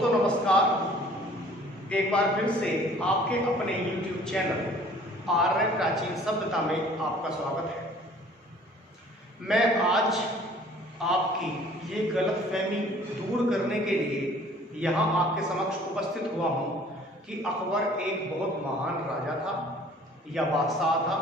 दोस्तों नमस्कार। एक बार फिर से आपके अपने YouTube चैनल आर्य प्राचीन सभ्यता में आपका स्वागत है। मैं आज आपकी ये गलतफहमी दूर करने के लिए यहाँ आपके समक्ष उपस्थित हुआ हूँ कि अकबर एक बहुत महान राजा था या बादशाह था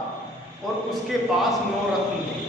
और उसके पास 9 रत्न थे।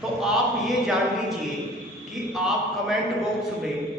तो आप ये जान लीजिए कि आप कमेंट बॉक्स में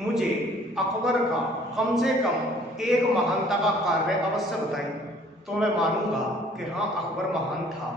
मुझे अकबर का कम से कम एक महानता का कार्य अवश्य बताएं, तो मैं मानूंगा कि हाँ अकबर महान था।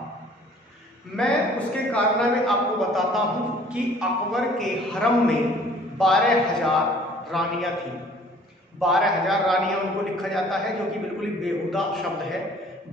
मैं उसके कारनामे आपको बताता हूँ कि अकबर के हरम में 12,000 रानियाँ थीं। 12,000 रानियाँ उनको लिखा जाता है, जो कि बिल्कुल ही बेहुदा शब्द है।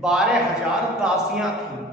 12,000 दासियाँ थीं,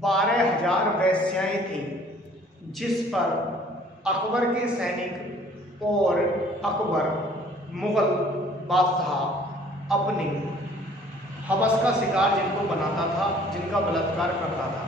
12,000 वेश्याएँ थीं, जिस पर अकबर के सैनिक और अकबर मुगल बादशाह अपनी हवस का शिकार जिनको बनाता था, जिनका बलात्कार करता था।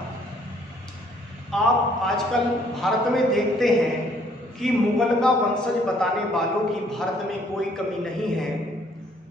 आप आजकल भारत में देखते हैं कि मुगल का वंशज बताने वालों की भारत में कोई कमी नहीं है।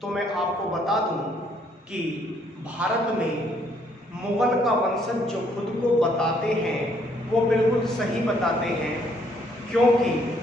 तो मैं आपको बता दूं कि भारत में मुगल का वंशज जो खुद को बताते हैं वो बिल्कुल सही बताते हैं, क्योंकि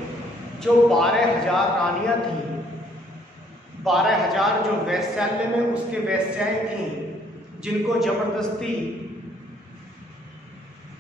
जो 12,000 रानियाँ थीं, 12,000 जो वैश्यालय में उसके वैश्याएँ थीं, जिनको जबरदस्ती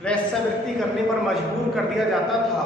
वैश्यावृत्ति करने पर मजबूर कर दिया जाता था,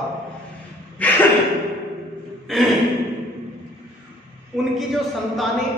उनकी जो संतानें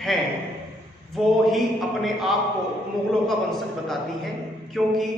हैं वो ही अपने आप को मुगलों का वंशज बताती हैं। क्योंकि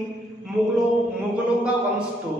मुगलों का वंश तो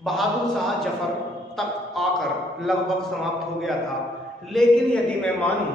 बहादुर शाह जफर तक आकर लगभग समाप्त हो गया था। लेकिन यदि मैं मानूं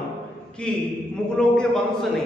कि मुगलों के वंश ने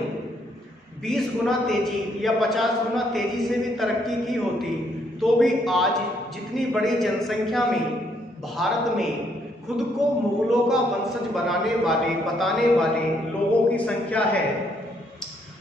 20 गुना तेजी या 50 गुना तेजी से भी तरक्की की होती, तो भी आज जितनी बड़ी जनसंख्या में भारत में खुद को मुगलों का वंशज बताने वाले लोगों की संख्या है,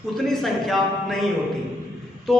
उतनी संख्या नहीं होती। तो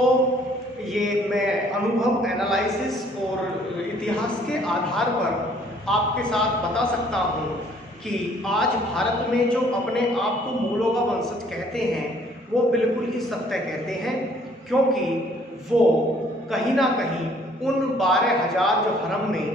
ये मैं अनुभव, एनालिसिस और इतिहास के आधार पर आपके साथ बता सकता हूँ कि आज भारत में जो अपने आप को मुगलों का वंशज कहते हैं वो बिल्कुल ही सत्य कहते हैं, क्योंकि वो कहीं ना कहीं उन 12,000 जो हरम में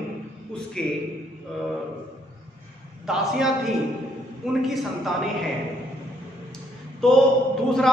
उसके दासियाँ थीं उनकी संतानें हैं। तो दूसरा,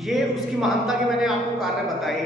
ये उसकी महानता के मैंने आपको कार्य बताए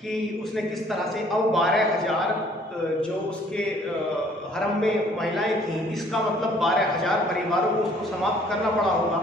कि उसने किस तरह से, अब 12,000 जो उसके हरम में महिलाएं थीं, इसका मतलब 12,000 परिवारों को उसको समाप्त करना पड़ा होगा।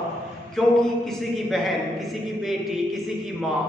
क्योंकि किसी की बहन, किसी की बेटी, किसी की माँ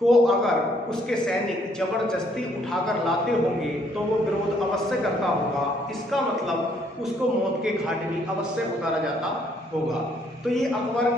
को अगर उसके सैनिक जबरदस्ती उठाकर लाते होंगे तो वो विरोध अवश्य करता होगा। इसका मतलब उसको मौत के घाट भी अवश्य उतारा जाता होगा। तो ये अकबर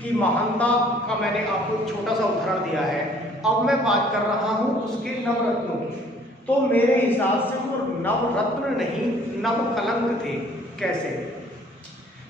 की महानता का मैंने आपको छोटा सा उदाहरण दिया है। अब मैं बात कर रहा हूँ उसके नवरत्नों की। तो मेरे हिसाब से वो नवरत्न नहीं, नवकलंक थे। कैसे?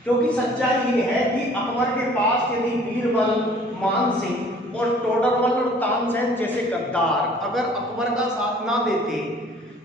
क्योंकि सच्चाई ये है कि अकबर के पास यदि बीरबल, मान सिंह और टोडरमल और तानसेन जैसे गद्दार अगर अकबर का साथ ना देते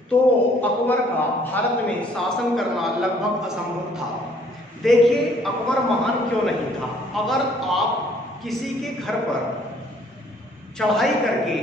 तो अकबर का भारत में शासन करना लगभग असंभव था। देखिए अकबर महान क्यों नहीं था। अगर आप किसी के घर पर चढ़ाई करके,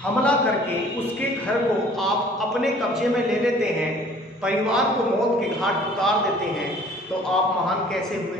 हमला करके उसके घर को आप अपने कब्जे में ले लेते हैं, परिवार को मौत के घाट उतार देते हैं, तो आप महान कैसे हुए?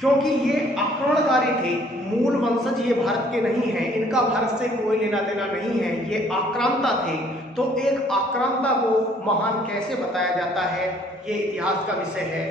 क्योंकि ये आक्रमणकारी थे। मूल वंशज ये भारत के नहीं हैं, इनका भारत से कोई लेना देना नहीं है, ये आक्रांता थे। तो एक आक्रांता को महान कैसे बताया जाता है, ये इतिहास का विषय है।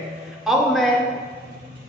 अब मैं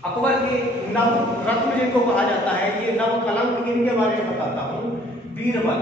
अकबर के नवरत्न जिनको कहा जाता है, ये नवकलंक, इनके बारे में बताता हूँ। बीरबल,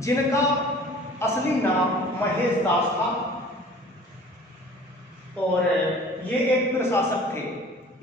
जिनका असली नाम महेश दास था और ये एक प्रशासक थे।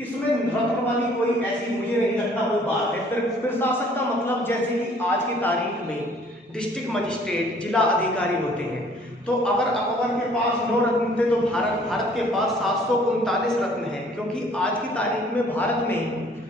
इसमें रत्न वाली कोई ऐसी मुझे नहीं लगता कोई बात है। प्रशासक का मतलब जैसे कि आज की तारीख में डिस्ट्रिक्ट मजिस्ट्रेट, जिला अधिकारी होते हैं। तो अगर अकबर के पास 9 रत्न थे तो भारत के पास 739 रत्न हैं, क्योंकि आज की तारीख में भारत में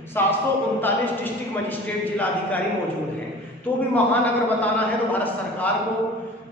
739 डिस्ट्रिक्ट मजिस्ट्रेट, जिला अधिकारी मौजूद हैं। तो भी महान अगर बताना है तो भारत सरकार को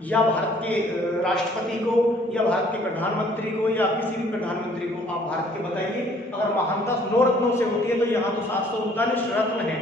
या भारत के राष्ट्रपति को या भारत के प्रधानमंत्री को या किसी भी प्रधानमंत्री को आप भारत के बताइए। अगर महानता 9 रत्नों से होती है तो यहाँ तो 739 रत्न है,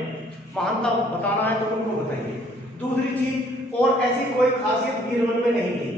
महानता बताना है तो उनको बताइए। दूसरी चीज, और ऐसी कोई खासियत बीरबल में नहीं थी,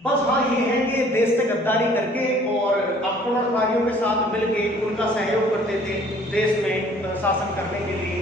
बस हाँ ये है कि देश से गद्दारी करके और आक्रमणकारियों के साथ मिलकर उनका सहयोग करते थे देश में शासन करने के लिए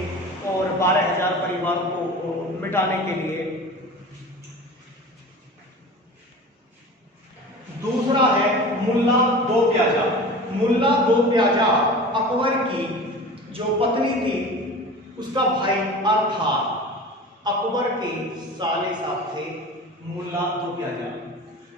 और 12,000 परिवारों को मिटाने के लिए। दूसरा है मुल्ला दो प्याजा। मुल्ला दो प्याजा अकबर की जो पत्नी थी उसका भाई अर्थात अकबर के साले साहब थे मुल्ला दो प्याजा,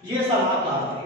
ये सलाहकार थे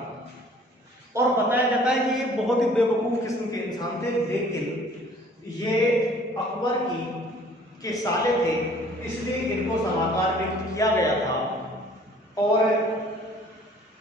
और बताया जाता है कि ये बहुत ही बेवकूफ किस्म के इंसान थे, लेकिन ये अकबर के साले थे इसलिए इनको सलाहकार नियुक्त किया गया था। और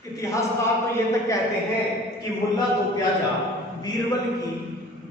इतिहासकार तो ये तक कहते हैं कि मुल्ला दो प्याजा बीरबल की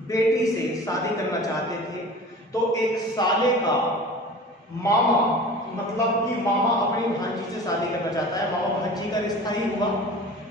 बेटी से शादी करना चाहते थे, तो एक साले का मामा, मतलब कि मामा अपनी भांजी से शादी करना चाहता है, मामा भांजी का रिश्ता ही हुआ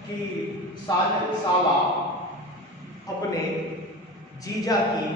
कि साला अपने जीजा की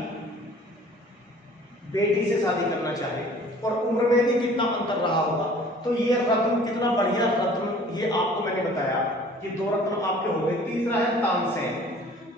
बेटी से शादी करना चाहे और उम्र में भी कितना अंतर रहा होगा। तो ये रत्न कितना बढ़िया रत्न, ये आपको मैंने बताया, ये 2 रत्न आपके हो गए। तीसरा है तानसेन,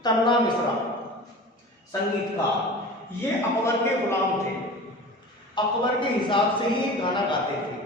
तन्ना मिश्रा संगीतकार, ये अकबर के गुलाम थे, अकबर के हिसाब से ही गाना गाते थे।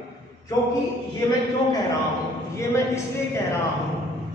क्योंकि ये मैं क्यों कह रहा हूं, ये मैं इसलिए कह रहा हूं,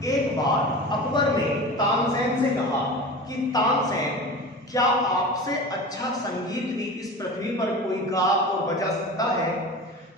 एक बार अकबर ने तानसेन से कहा कि तानसेन क्या आपसे अच्छा संगीत भी इस पृथ्वी पर कोई गा और बजा सकता है?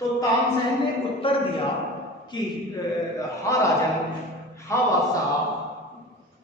तो तानसेन ने उत्तर दिया कि हाँ राजन, हाँ बादशाह,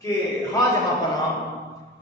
के हाँ जहांपना,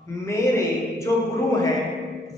मेरे जो गुरु हैं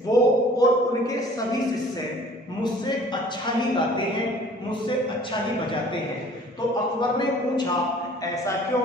वो और उनके सभी शिष्य मुझसे अच्छा ही गाते हैं, मुझसे अच्छा ही बजाते हैं। तो अकबर ने पूछा ऐसा क्यों?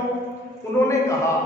उन्होंने कहा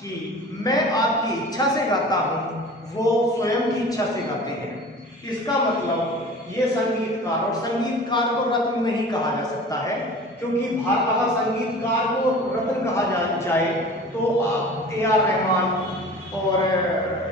कि मैं आपकी इच्छा से गाता हूँ, वो स्वयं की इच्छा से गाते हैं। इसका मतलब ये संगीतकार, और संगीतकार को रत्न नहीं कहा जा सकता है, क्योंकि अगर संगीतकार को रत्न कहा जाए तो आप A.R. रहमान और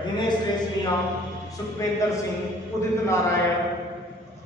हिमेश रेशमिया, सुखविंदर सिंह, उदित नारायण,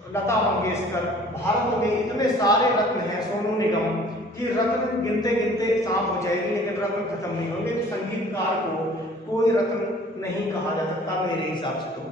लता मंगेशकर, भारत में इतने सारे रत्न हैं, सोनू निगम, कि रत्न गिनते गिनते शाम हो जाएगी लेकिन रत्न खत्म नहीं होंगे। तो संगीतकार को कोई रत्न नहीं कहा जा सकता मेरे हिसाब से, तो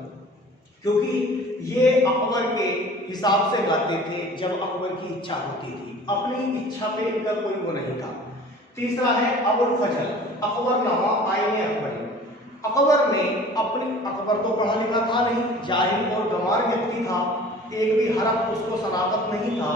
क्योंकि ये अकबर के हिसाब से गाते थे जब अकबर की इच्छा होती थी, अपनी इच्छा पे इनका कोई वो नहीं था। तीसरा है अबुल फजल, अकबरनामा आईने अकबरी। अकबर तो पढ़ा लिखा था नहीं, जाहिल और गंवार व्यक्ति था, एक भी हरफ उसको शनाख्त नहीं था।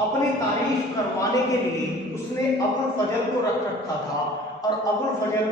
अपनी तारीफ करवाने के लिए उसने अबुल फजल को रख रखा था, और अबुल फजल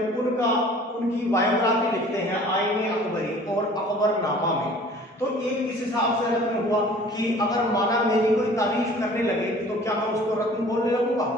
उनकी बायोग्राफी लिखते हैं आईने अकबरी और अकबरनामा में। तो एक इस हिसाब से रत्न हुआ कि अगर माना मेरी कोई तारीफ करने लगे तो क्या मैं उसको रत्न बोलने लगूंगा।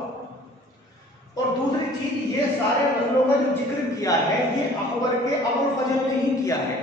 और दूसरी चीज, ये सारे रत्नों का जो जिक्र किया है ये अकबर के अबुल फजल ने ही किया है।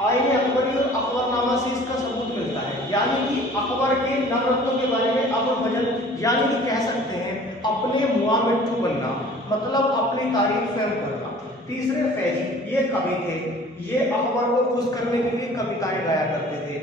आईने अकबरी और अकबरनामा से इसका सबूत मिलता है, यानी कि अकबर के नवरत्नों के बारे में अबुल फजल, यानी कि कह सकते हैं अपने मुआ मिट्टू बनना, मतलब अपनी तारीफ स्वयं करना। तीसरे फैजी, ये कवि थे, ये अकबर को खुश करने के लिए कविताएं गाया करते थे।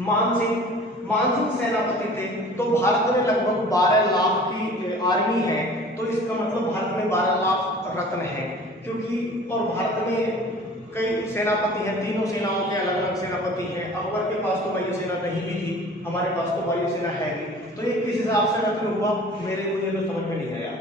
मानसिंह सेनापति थे, तो भारत में लगभग 12 लाख की आर्मी है, तो इसका मतलब भारत में 12 लाख रत्न है, क्योंकि और भारत में कई सेनापति हैं, तीनों सेनाओं के अलग अलग सेनापति हैं। अकबर के पास तो वायुसेना नहीं भी थी, हमारे पास तो वायुसेना है भी। तो ये किस हिसाब से रत्न हुआ मुझे तो समझ में नहीं आया।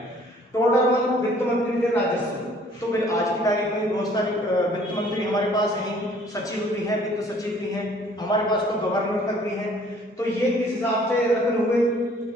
टोडरमल वित्त मंत्री थे राजस्व, तो फिर आज की तारीख में बहुत सारे वित्त मंत्री हमारे पास हैं, सचिव भी हैं, वित्त सचिव भी हैं, हमारे पास तो गवर्नर तक भी हैं। तो ये किस हिसाब से रत्न हुए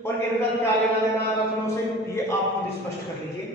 और इनका क्या लेना देना रत्नों से, ये आप खुद स्पष्ट कर लीजिए।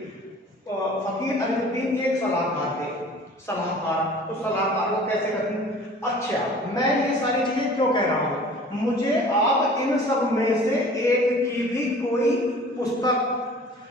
फकीर अजमुद्दीन एक सलाहकार थे, तो सलाहकार को कैसे रत्न? अच्छा, मैं ये सारी चीजें क्यों कह रहा हूँ? मुझे आप इन सब में से एक की भी कोई पुस्तक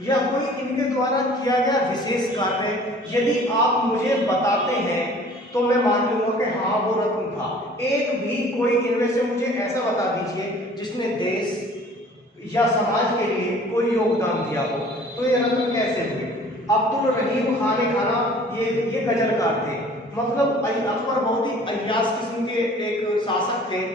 या कोई इनके द्वारा किया गया विशेष कार्य यदि आप मुझे बताते हैं तो मैं मान लूंगा कि हाँ वो रत्न था। एक भी कोई इनमें से मुझे ऐसा बता दीजिए जिसने देश या समाज के लिए कोई योगदान दिया हो। तो ये रत्न कैसे हुए? अब्दुल रहीम खान खाना ये गजलकार थे। मतलब अकबर बहुत ही अय्याश किस्म के एक शासक थे,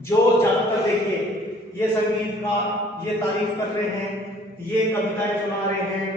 जो ज्यादातर देखिए ये संगीत का ये तारीफ कर रहे हैं, ये कविताएं सुना रहे हैं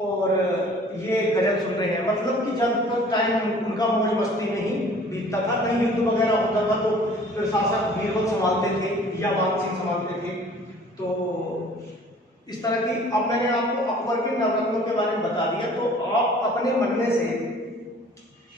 और ये गजल सुन रहे हैं। मतलब कि जब तक टाइम उनका मौज मस्ती नहीं बीतता था, कहीं युद्ध वगैरह होता था तो फिर शासक बीरबल संभालते थे या मान सिंह संभालते थे। तो इस तरह की, अब मैंने आपको अकबर के नवरत्नों के बारे में बता दिया, तो आप अपने मन से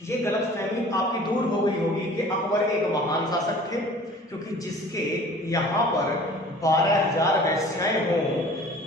ये गलतफहमी आपकी दूर हो गई होगी कि अकबर एक महान शासक थे, क्योंकि जिसके यहाँ पर 12,000 वेश्याएं हों,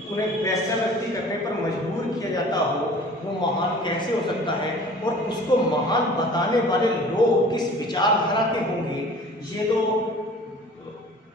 उन्हें वेश्यावृत्ति करने पर मजबूर किया जाता हो, वो महान कैसे हो सकता है? और उसको महान बताने वाले लोग किस विचारधारा के होंगे, ये तो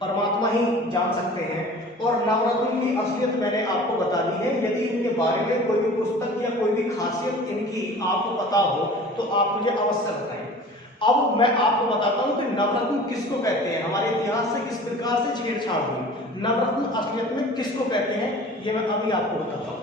परमात्मा ही जान सकते हैं। और नवरत्न की असलियत मैंने आपको बता दी है। यदि इनके बारे में कोई भी पुस्तक या कोई भी खासियत इनकी आपको पता हो तो आप मुझे अवश्य बताएं। अब मैं आपको बताता हूं कि नवरत्न किसको कहते हैं, हमारे इतिहास से किस प्रकार से छेड़छाड़ हुई, नवरत्न असलियत में किसको कहते हैं, ये मैं अभी आपको बताता हूं।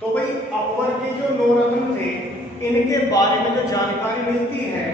तो भाई अकबर के जो नवरत्न थे, इनके बारे में जो जानकारी मिलती है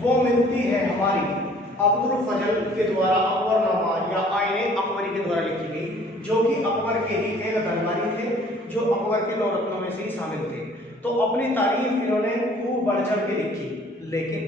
वो मिलती है हमारी अब्दुल फजल के द्वारा अकबरनामा या आईने अकबरी के द्वारा लिखी गई, जो कि अकबर के ही एक दरबारी थे, जो अकबर के नवरत्नों में से ही शामिल थे। तो अपनी तारीफ इन्होंने खूब बढ़ चढ़ के लिखी। लेकिन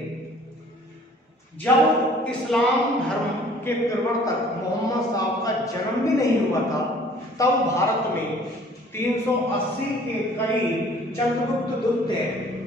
जब इस्लाम धर्म के प्रवर्तक मोहम्मद साहब का जन्म भी नहीं हुआ था, तब भारत में 380 के करीब चंद्रगुप्त द्वितीय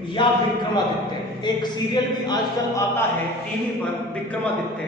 या विक्रमादित्य, एक सीरियल भी आजकल आता है टीवी पर विक्रमादित्य,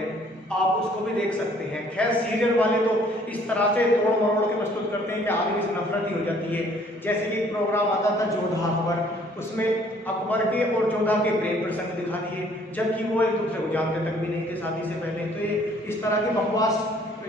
आप उसको भी देख सकते हैं। खैर सीरियल वाले तो इस तरह से तोड़ मरोड़ के प्रस्तुत करते हैं कि आदमी से नफरत ही हो जाती है। जैसे कि एक प्रोग्राम आता था जोधा अकबर, उसमें अकबर के और जोधा के प्रेम प्रसंग दिखा दिए, जबकि वो एक दूसरे को जानते तक भी नहीं थे शादी से पहले। तो ये इस तरह के बकवास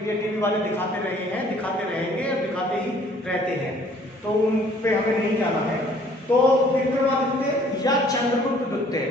ये टीवी वाले दिखाते रहे हैं, दिखाते रहेंगे और दिखाते ही रहते हैं, तो उन पे हमें नहीं जाना है। तो विक्रमादित्य या चंद्रगुप्त द्वितीय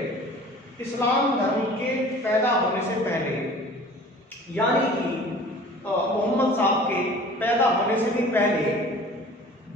इस्लाम धर्म के पैदा होने से पहले, यानी कि मोहम्मद साहब के पैदा होने से भी पहले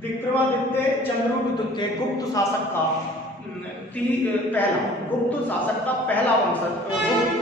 विक्रमादित्य चंद्रगुप्त द्वितीय गुप्त शासक का पहला वंशज,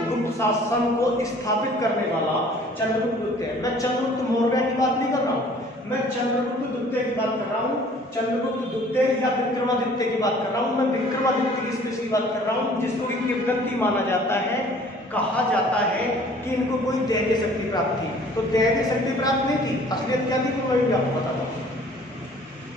गुप्त शासन को स्थापित करने वाला चंद्रगुप्त द्वितीय। मैं चंद्रगुप्त मौर्य की बात नहीं कर रहा हूँ, मैं चंद्रगुप्त द्वितीय की बात कर रहा हूँ, चंद्रगुप्त द्वितीय या विक्रमादित्य की बात कर रहा हूँ। मैं विक्रमादित्य की स्पेशली बात कर रहा हूँ, जिसको कि किंवदंती माना जाता है। कहा जाता है कि इनको कोई दैवीय शक्ति प्राप्त थी, तो दैवीय शक्ति प्राप्त नहीं थी, असलियत क्या थी तो मैं भी आपको बताता हूँ।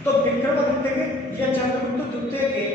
तो विक्रमादित्य के या चंद्रगुप्त द्वितीय के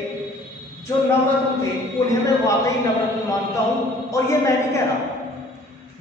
जो नवरत्न थे, उन्हें मैं वाकई नवरत्न मानता हूँ। और ये मैं नहीं कह रहा,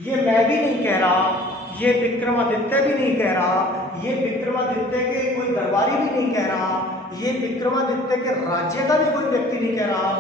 ये मैं भी नहीं कह रहा, ये विक्रमादित्य भी नहीं कह रहा, ये विक्रमादित्य के कोई दरबारी भी नहीं कह रहा, ये विक्रमादित्य के राज्य का भी कोई व्यक्ति नहीं कह रहा,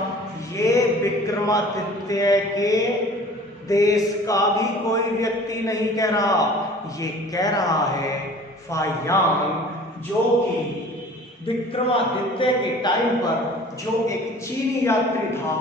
ये विक्रमादित्य के देश का भी कोई व्यक्ति नहीं कह रहा। ये कह रहा है फाहियान, जो कि विक्रमादित्य के टाइम पर जो एक चीनी यात्री था,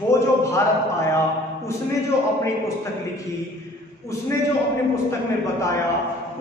वो जो भारत आया, उसने जो अपनी पुस्तक लिखी, उसने जो अपनी पुस्तक में बताया,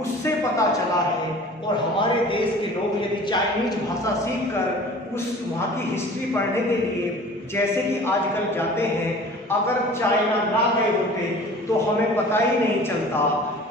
उससे पता चला है। और हमारे देश के लोग यदि चाइनीज भाषा सीखकर उस वहाँ की हिस्ट्री पढ़ने के लिए जैसे कि आजकल जाते हैं, अगर चाइना ना गए होते तो हमें पता ही नहीं चलता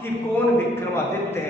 कि कौन विक्रमादित्य,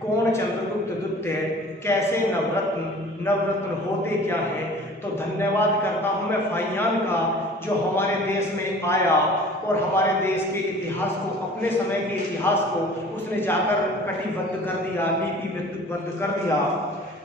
कौन चंद्रगुप्त द्वितीय, कैसे नवरत्न होते क्या है। तो धन्यवाद करता हूँ मैं फाहियान का, जो हमारे देश में आया और हमारे देश के इतिहास को, अपने समय के इतिहास को उसने जाकर कटिबद्ध कर दिया, लिपिबद्ध कर दिया।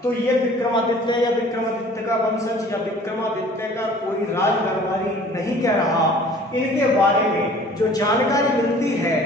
तो ये विक्रमादित्य या विक्रमादित्य का वंशज या विक्रमादित्य का कोई राज दरबारी नहीं कह रहा। इनके बारे में जो जानकारी मिलती है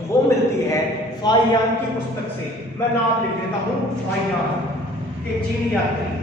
वो मिलती है फाहियान की पुस्तक से। मैं नाम लिख देता हूँ, फाहियान, एक चीनी यात्री।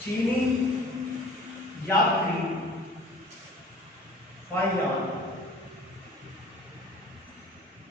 चीनी यात्री फाहियान,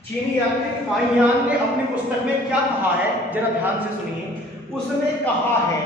चीनी यात्री फाहियान ने अपनी पुस्तक में क्या कहा है, जरा ध्यान से सुनिए। उसने कहा है,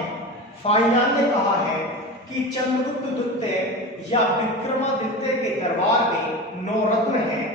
फाहियान ने कहा है कि चंद्रगुप्त द्वितीय या विक्रमादित्य के दरबार में 9 रत्न हैं।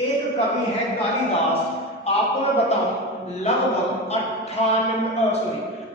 एक कवि है कालिदास, आपको मैं बताऊं लगभग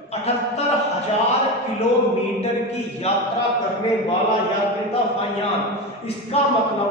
78,000 किलोमीटर की यात्रा करने वाला यात्री था फाइयान। इसका मतलब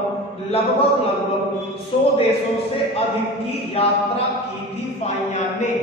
लगभग 100 देशों से अधिक की यात्रा की थी फाइयान ने।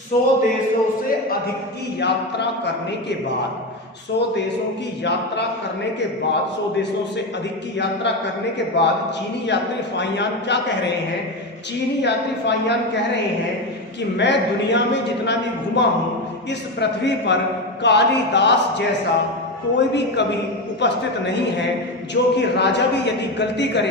100 देशों से अधिक की यात्रा करने के बाद 100 देशों की यात्रा करने के बाद 100 देशों से अधिक की यात्रा करने के बाद चीनी यात्री फाइयान क्या कह रहे हैं? चीनी यात्री फाइयान कह रहे हैं कि मैं दुनिया में जितना भी घूमा हूं, इस पृथ्वी पर कालिदास जैसा कोई भी कवि उपस्थित नहीं है, जो कि राजा भी यदि गलती करे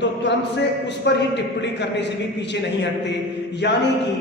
तो तुरंत से उस पर ही टिप्पणी करने से भी पीछे नहीं हटते। यानी कि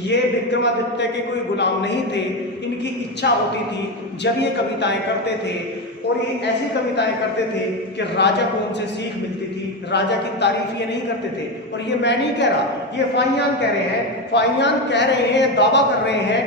ये विक्रमादित्य के कोई गुलाम नहीं थे, इनकी इच्छा होती थी जब ये कविताएं करते थे, और ये ऐसी कविताएं करते थे कि राजा को उनसे सीख मिलती थी, राजा की तारीफ ये नहीं करते थे। और ये मैं नहीं कह रहा, ये फाइयान कह रहे हैं। फाइयान कह रहे हैं, दावा कर रहे हैं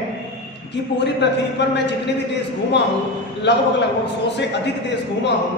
कि पूरी पृथ्वी पर मैं जितने भी देश घूमा हूँ, लगभग 100 से अधिक देश घूमा हूँ,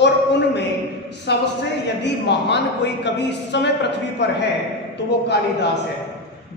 और उनमें सबसे यदि महान कोई कवि इस समय पृथ्वी पर है तो वो कालिदास है।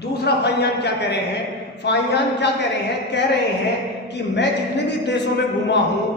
दूसरा फाइयान क्या कह रहे हैं? फाइयान क्या कह रहे हैं? कह रहे हैं कि मैं जितने भी देशों में घूमा हूँ,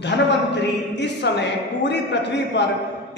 धनवंतरी इस समय पूरी पृथ्वी पर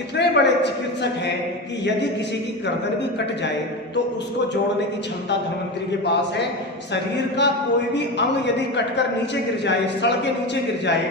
इतने बड़े चिकित्सक हैं कि यदि किसी की गर्दन भी कट जाए तो उसको जोड़ने की क्षमता धनवंतरी के पास है। शरीर का कोई भी अंग यदि कटकर नीचे गिर जाए, सड़ के नीचे गिर जाए,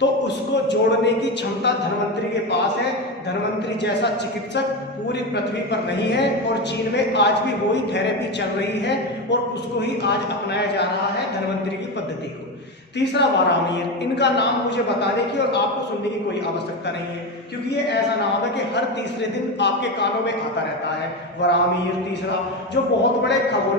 तो उसको जोड़ने की क्षमता धनवंतरी के पास है। धनवंतरी जैसा चिकित्सक पूरी पृथ्वी पर नहीं है, और चीन में आज भी वही थेरेपी चल रही है और उसको ही आज अपनाया जा रहा है, धनवंतरी की पद्धति को। तीसरा वारामिर, इनका नाम मुझे बताने की और आपको सुनने की कोई आवश्यकता नहीं है, क्योंकि ये ऐसा नाम है कि हर तीसरे दिन आपके कानों में आता रहता है। वारामिर तीसरा, जो बहुत बड़े खगोल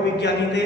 विज्ञानी थे,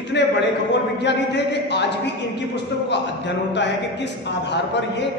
इतने बड़े खगोल विज्ञानी थे कि आज भी इनकी पुस्तकों का अध्ययन होता है कि किस आधार पर ये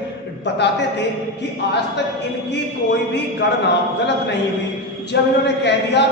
बताते थे कि आज तक इनकी कोई भी गणना गलत नहीं हुई। जब इन्होंने कह दिया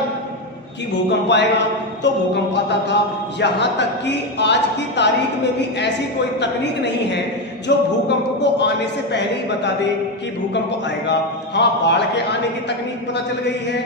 कि भूकंप आएगा तो भूकंप आता था। यहाँ तक कि आज की तारीख में भी ऐसी कोई तकनीक नहीं है जो भूकंप को आने से पहले ही बता दे कि भूकंप आएगा। हाँ, बाढ़ के आने की तकनीक पता चल गई है,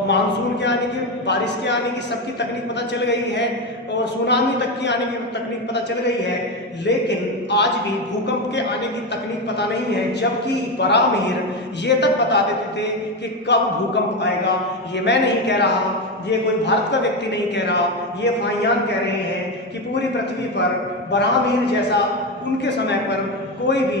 मानसून के आने की, बारिश के आने की सबकी तकनीक पता चल गई है, और सुनामी तक की आने की तकनीक पता चल गई है, लेकिन आज भी भूकंप के आने की तकनीक पता नहीं है। जबकि वारामिर ये तक बता देते थे कि कब भूकंप आएगा। ये मैं नहीं कह रहा, ये कोई भारत का व्यक्ति नहीं कह रहा, ये फाइयान कह रहे हैं कि पूरी पृथ्वी पर वारामिर जैसा उनके समय पर कोई भी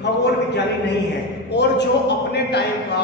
खगोल विज्ञानी नहीं है, और जो अपने टाइम का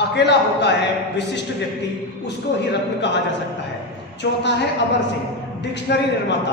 अकेला होता है विशिष्ट व्यक्ति, उसको ही रत्न कहा जा सकता है। चौथा है अमर सिंह, डिक्शनरी निर्माता।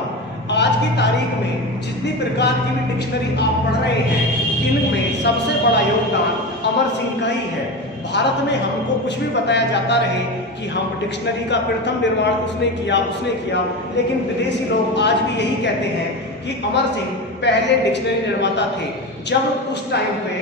आज की तारीख में जितनी प्रकार की भी डिक्शनरी आप पढ़ रहे हैं, इनमें सबसे बड़ा योगदान अमर सिंह का ही है। भारत में हमको कुछ भी बताया जाता रहे कि हम डिक्शनरी का प्रथम निर्माण उसने किया, लेकिन विदेशी लोग आज भी यही कहते हैं कि अमर सिंह पहले डिक्शनरी निर्माता थे। जब उस टाइम पे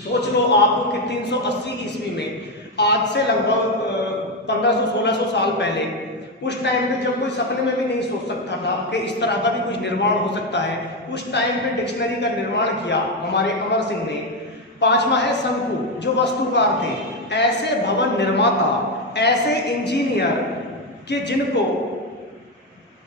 सोच लो आपको कि 380 ईस्वी में, आज से लगभग 1500-1600 साल पहले, उस टाइम पे जब कोई सपने में भी नहीं सोच सकता था कि इस तरह का भी कुछ निर्माण हो सकता है, उस टाइम पे डिक्शनरी का निर्माण किया हमारे अमर सिंह ने। पांचवा है शंकु, जो वास्तुकार थे। ऐसे भवन निर्माता, ऐसे इंजीनियर कि जिनको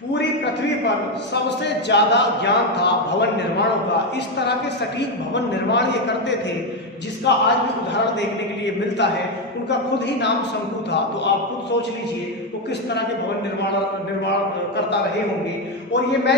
पूरी पृथ्वी पर सबसे ज्यादा ज्ञान था भवन निर्माणों का, इस तरह के सटीक भवन निर्माण ये करते थे जिसका आज भी उदाहरण देखने के लिए मिलता है। उनका खुद ही नाम शंकु था, तो आप खुद सोच लीजिए वो किस तरह के भवन निर्माण करता रहे होंगे। और ये मैं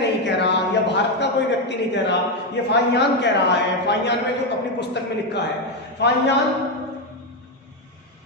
नहीं कह रहा, या भारत का कोई व्यक्ति नहीं कह रहा, ये फाइयान कह रहा है। फाइयान ने जो अपनी पुस्तक में लिखा है, फाइयान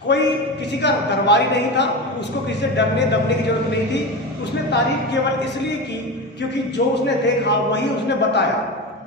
कोई किसी का दरबारी नहीं था, उसको किसी से डरने दबने की जरूरत नहीं थी। उसने तारीफ केवल इसलिए की क्योंकि जो उसने देखा वही उसने बताया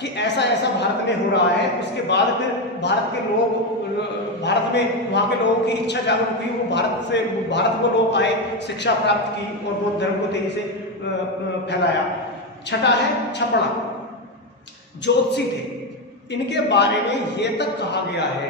कि ऐसा ऐसा भारत में हो रहा है। उसके बाद फिर भारत में वहाँ के लोगों की इच्छा जागरूक हुई, वो भारत को लोग आए, शिक्षा प्राप्त की और बौद्ध धर्म को तेजी से फैलाया। छठा है छपड़ा, ज्योतिषी थे। इनके बारे में ये तक कहा गया है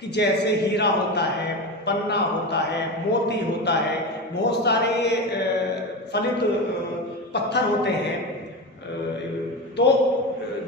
कि जैसे हीरा होता है, पन्ना होता है, मोती होता है, बहुत सारे फलित पत्थर होते हैं, तो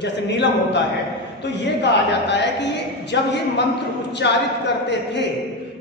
जैसे नीलम होता है, तो ये कहा जाता है कि ये जब ये मंत्र उच्चारित करते थे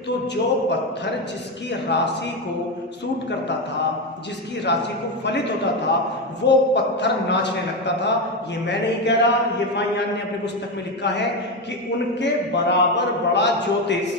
तो जो पत्थर जिसकी राशि को सूट करता था, जिसकी राशि को फलित होता था, वो पत्थर नाचने लगता था। ये मैं नहीं कह रहा, ये फाहियान ने अपनी पुस्तक में लिखा है कि उनके बराबर बड़ा ज्योतिष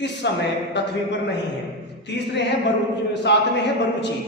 इस समय पृथ्वी पर नहीं है। तीसरे हैं बरूच, साथ में है बरूची,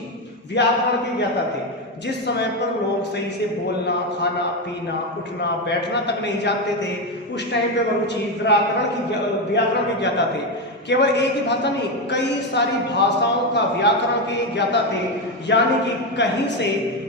व्याकरण के ज्ञाता थे। जिस समय पर लोग सही से बोलना, खाना पीना, उठना बैठना तक नहीं जानते थे, उस टाइम पे बरूची व्याकरण के ज्ञाता थे। केवल एक ही भाषा नहीं, कई सारी भाषाओं का व्याकरण के ज्ञाता थे। यानी कि कहीं से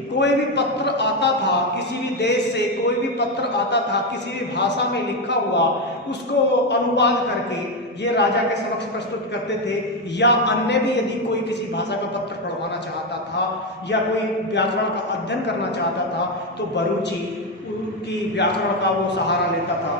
कोई भी पत्र आता था, किसी भी देश से कोई भी पत्र आता था किसी भी भाषा में लिखा हुआ, उसको अनुवाद करके ये राजा के समक्ष प्रस्तुत करते थे। या अन्य भी यदि कोई किसी भाषा का पत्र पढ़वाना चाहता था या कोई व्याकरण का अध्ययन करना चाहता था तो बरूची उनकी व्याकरण का वो सहारा लेता था।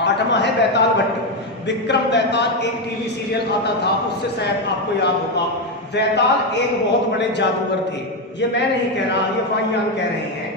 आठवां है बैताल भट्ट। विक्रम बैताल एक टीवी सीरियल आता था, उससे शायद आपको याद होगा। बैताल एक बहुत बड़े जादूगर थे। ये मैं नहीं कह रहा, ये फाहियान कह रहे हैं।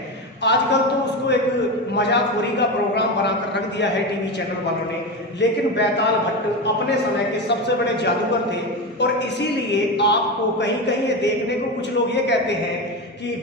आजकल तो उसको एक मजाकखोरी का प्रोग्राम बनाकर रख दिया है टीवी चैनल वालों ने, लेकिन बैताल भट्ट अपने समय के सबसे बड़े जादूगर थे। और इसीलिए आपको कहीं कहीं ये देखने को कुछ लोग ये कहते हैं कि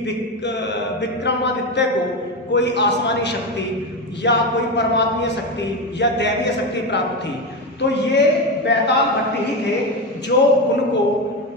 विक्रमादित्य को कोई आसमानी शक्ति या कोई परमात्मीय शक्ति या दैवीय शक्ति प्राप्त थी। तो ये बैताल भट्ट ही थे जो उनको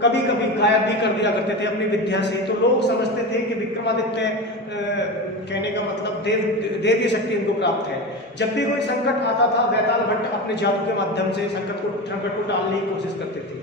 कभी कभी गायब भी कर दिया करते थे अपनी विद्या से। तो लोग समझते थे कि विक्रमादित्य कहने का मतलब देवीय शक्ति इनको प्राप्त है। जब भी कोई संकट आता था बैताल भट्ट अपने जादू के माध्यम से संकट को टालने की कोशिश करते थे।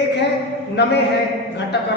एक है नमे हैं घटाकर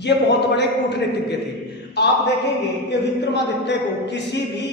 ये बहुत बड़े कूटनीतिज्ञ थे। आप देखेंगे कि विक्रमादित्य को किसी भी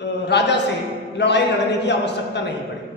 राजा से लड़ाई लड़ने की आवश्यकता नहीं पड़ी,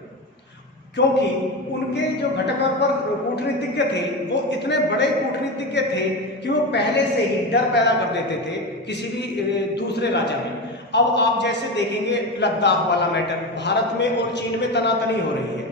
क्योंकि उनके जो घटकर पर कूटनीतिज्ञ थे वो इतने बड़े कूटनीतिज्ञ थे कि वो पहले से ही डर पैदा कर देते थे किसी भी दूसरे राजा में। अब आप जैसे देखेंगे लद्दाख वाला मैटर, भारत में और चीन में तनातनी हो रही है,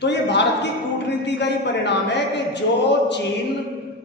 तो ये भारत की कूटनीति का ही परिणाम है कि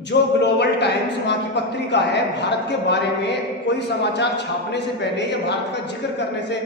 जो ग्लोबल टाइम्स वहाँ की पत्रिका है, भारत के बारे में कोई समाचार छापने से पहले या भारत का जिक्र करने से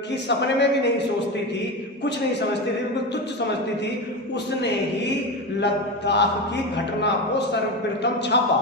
कि सपने में भी नहीं सोचती थी, कुछ नहीं समझती थी, बिल्कुल तुच्छ समझती थी, उसने ही लद्दाख की घटना को सर्वप्रथम छापा।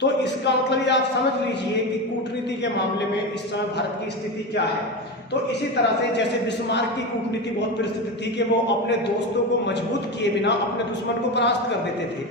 तो इसका मतलब ये आप समझ लीजिए कि कूटनीति के मामले में इस समय भारत की स्थिति क्या है। तो इसी तरह से जैसे बिस्मार्क की कूटनीति बहुत प्रसिद्ध थी कि वो अपने दोस्तों को मजबूत किए बिना अपने दुश्मन को परास्त कर देते थे,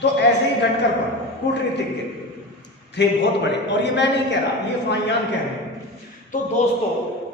तो ऐसे ही घटकर पर कूटनीतिज्ञ थे बहुत बड़े। और ये मैं नहीं कह रहा, ये फाहियान कह रहे हैं। तो दोस्तों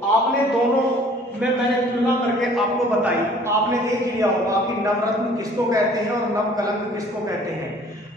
आपने दोनों में मैंने तुलना करके आपको बताई, आपने देख लिया होगा कि नवरत्न किसको कहते हैं और नवकलंक किसको कहते हैं।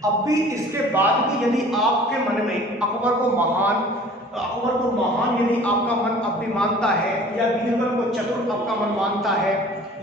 अब भी इसके बाद भी यदि आपके मन में अकबर को महान यदि आपका मन अब भी मानता है, या बीरबल को चतुर आपका मन मानता है,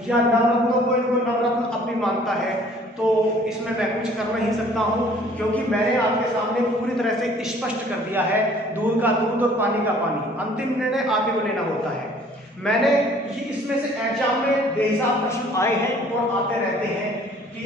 या नवरत्नों को इनको नवरत्न अब भी मानता है, तो इसमें मैं कुछ कर नहीं सकता हूँ, क्योंकि मैंने आपके सामने पूरी तरह से स्पष्ट कर दिया है। दूध का दूध और पानी का पानी, अंतिम निर्णय आप ही को लेना होता है। मैंने ये इसमें से एग्जाम में बेहिसाब प्रश्न आए हैं और आते रहते हैं कि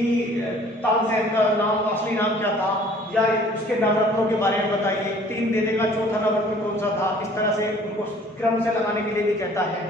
तानसेन का नाम असली नाम क्या था, या उसके नवरत्नों के बारे में बताइए, 3 देने का चौथा नवरत्न कौन सा था। इस तरह से उनको क्रम से लगाने के लिए भी कहता है।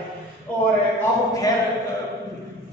और अब खैर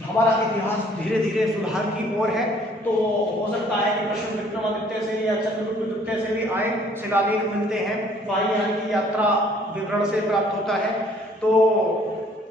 हमारा इतिहास धीरे धीरे सुधार की ओर है, तो हो सकता है कि प्रश्न विक्रमादित्य से या चंद्रगुप्त द्वितीय से भी आए, शिलालेख मिलते हैं, फाहियान की यात्रा विवरण से प्राप्त होता है। तो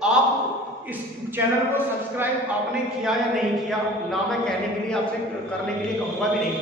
आप इस चैनल को सब्सक्राइब आपने किया या नहीं किया, ना मैं कहने के लिए आपसे करने के लिए कहूँगा भी नहीं,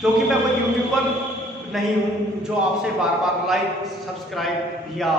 क्योंकि मैं कोई यूट्यूबर नहीं हूँ जो आपसे बार बार लाइक सब्सक्राइब या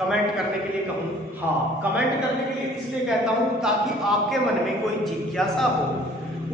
कमेंट करने के लिए कहूँ। हाँ, कमेंट करने के लिए इसलिए कहता हूँ ताकि आपके मन में कोई जिज्ञासा हो,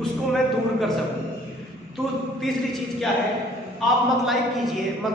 उसको मैं दूर कर सकूँ। तो तीसरी चीज़ क्या है, आप मत लाइक कीजिए, मत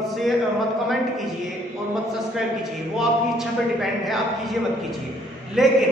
कमेंट कीजिए और मत सब्सक्राइब कीजिए, वो आपकी इच्छा पर डिपेंड है, आप कीजिए मत कीजिए। लेकिन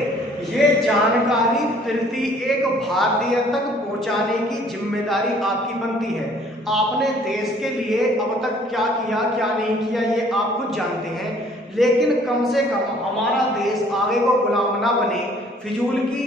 ये जानकारी प्रति एक भारतीय तक पहुंचाने की जिम्मेदारी आपकी बनती है। आपने देश के लिए अब तक क्या किया क्या नहीं किया ये आप खुद जानते हैं, लेकिन कम से कम हमारा देश आगे को गुलाम ना बने। फिजूल की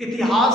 इतिहास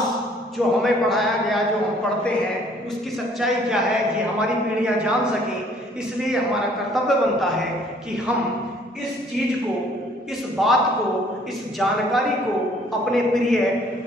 जो हमें पढ़ाया गया, जो हम पढ़ते हैं, उसकी सच्चाई क्या है ये हमारी पीढ़ियां जान सकें। इसलिए हमारा कर्तव्य बनता है कि हम इस चीज को, इस बात को, इस जानकारी को अपने प्रिय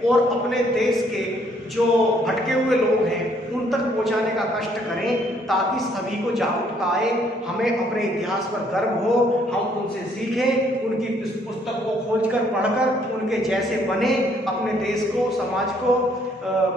और अपने देश के जो भटके हुए लोग हैं उन तक पहुंचाने का कष्ट करें, ताकि सभी को जागरूकता आए, हमें अपने इतिहास पर गर्व हो, हम उनसे सीखें, उनकी पुस्तक को खोजकर पढ़कर उनके जैसे बने, अपने देश को, समाज को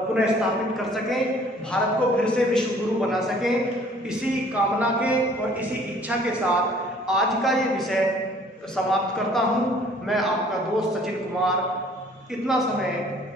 पुनः स्थापित कर सकें, भारत को फिर से विश्व गुरु बना सकें। इसी कामना के और इसी इच्छा के साथ आज का ये विषय समाप्त करता हूँ। मैं आपका दोस्त सचिन कुमार इतना समय,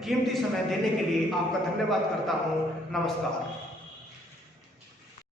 कीमती समय देने के लिए आपका धन्यवाद करता हूँ। नमस्कार।